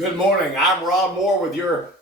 Good morning. I'm Ron Moore with your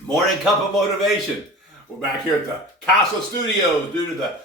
morning cup of motivation. We're back here at the Casa Studios due to the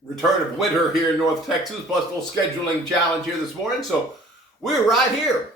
return of winter here in North Texas, plus a little scheduling challenge here this morning. So we're right here.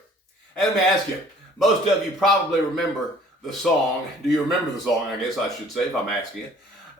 And let me ask you, most of you probably remember the song. Do you remember the song, I guess I should say, if I'm asking you?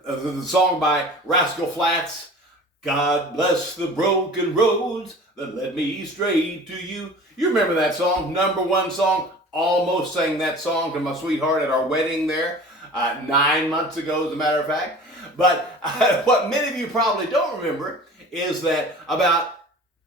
The song by Rascal Flatts, God bless the broken roads that led me straight to you. You remember that song, number one song. Almost sang that song to my sweetheart at our wedding there 9 months ago, as a matter of fact. But what many of you probably don't remember is that about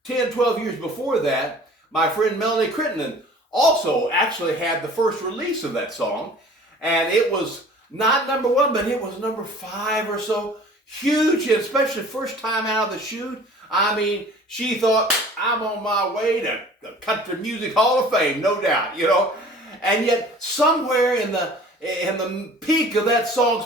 10, 12 years before that, my friend Melanie Crittenden also actually had the first release of that song. And it was not number one, but it was number 5 or so. Huge, especially first time out of the chute. I mean, she thought, I'm on my way to the Country Music Hall of Fame, no doubt, you know. And yet, somewhere in the peak of that song's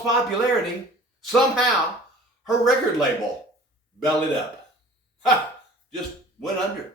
popularity, somehow, her record label bellied up. Just went under.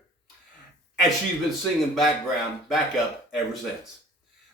And she's been singing back up ever since.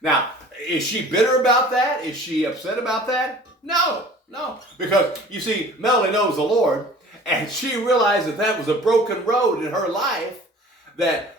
Now, is she bitter about that? Is she upset about that? No. Because, you see, Melanie knows the Lord, and she realized that that was a broken road in her life that,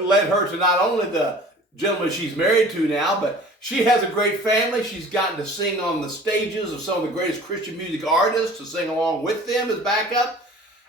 led her to not only the gentleman she's married to now, but she has a great family. She's gotten to sing on the stages of some of the greatest Christian music artists, to sing along with them as backup.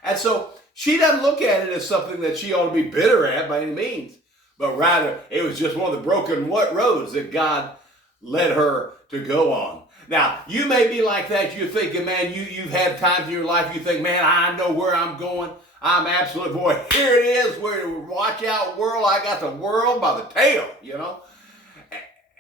And so she doesn't look at it as something that she ought to be bitter at by any means, but rather it was just one of the broken roads that God led her to go on. Now, you may be like that. You're thinking, man, you've had times in your life you think, man, I know where I'm going. I'm absolutely, boy, here it is. Watch out, world. I got the world by the tail,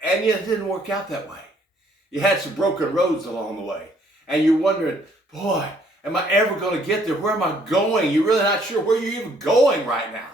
And yet it didn't work out that way. You had some broken roads along the way. And you're wondering, boy, am I ever going to get there? Where am I going? You're really not sure where you're even going right now.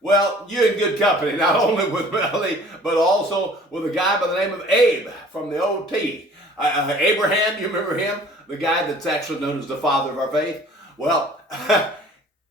Well, you're in good company, not only with Melanie, but also with a guy by the name of Abe from the OT. Abraham, you remember him? The guy that's actually known as the father of our faith? Well,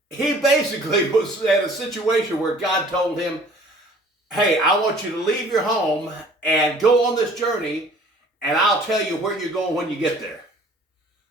he basically was at a situation where God told him, hey, I want you to leave your home and go on this journey, and I'll tell you where you're going when you get there.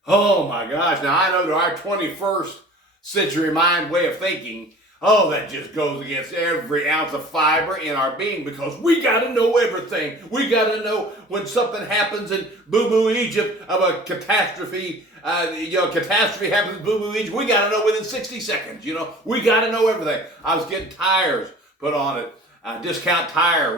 Oh my gosh, now I know to our 21st century mind way of thinking, that just goes against every ounce of fiber in our being, because we got to know everything. We got to know when something happens in Boo-Boo Egypt of a catastrophe. Catastrophe happens in Boo-Boo Egypt. We got to know within 60 seconds. We got to know everything. I was getting tires put on it, Discount Tire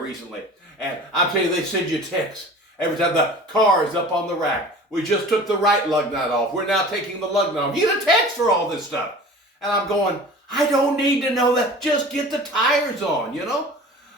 recently, and I'm telling you, they send you texts every time the car is up on the rack. We just took the right lug nut off. We're now taking the lug nut off. You get a text for all this stuff, and I'm going, I don't need to know that. Just get the tires on,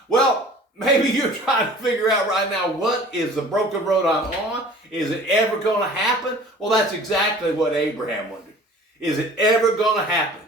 Well, maybe you're trying to figure out right now, what is the broken road I'm on? Is it ever going to happen? Well, that's exactly what Abraham wondered. Is it ever going to happen?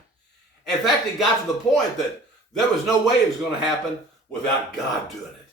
In fact, it got to the point that there was no way it was going to happen without God doing it,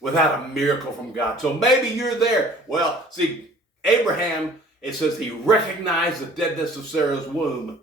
without a miracle from God. So maybe you're there. Well, see, Abraham, it says he recognized the deadness of Sarah's womb,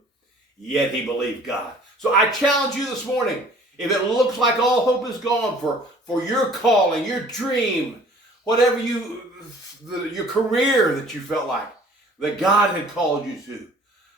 yet he believed God. So I challenge you this morning, if it looks like all hope is gone for your calling, your dream, whatever your career that you felt like that God had called you to,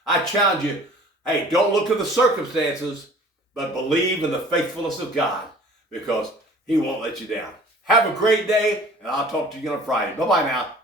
I challenge you, hey, don't look at the circumstances, but believe in the faithfulness of God, because he won't let you down. Have a great day, and I'll talk to you on Friday. Bye-bye now.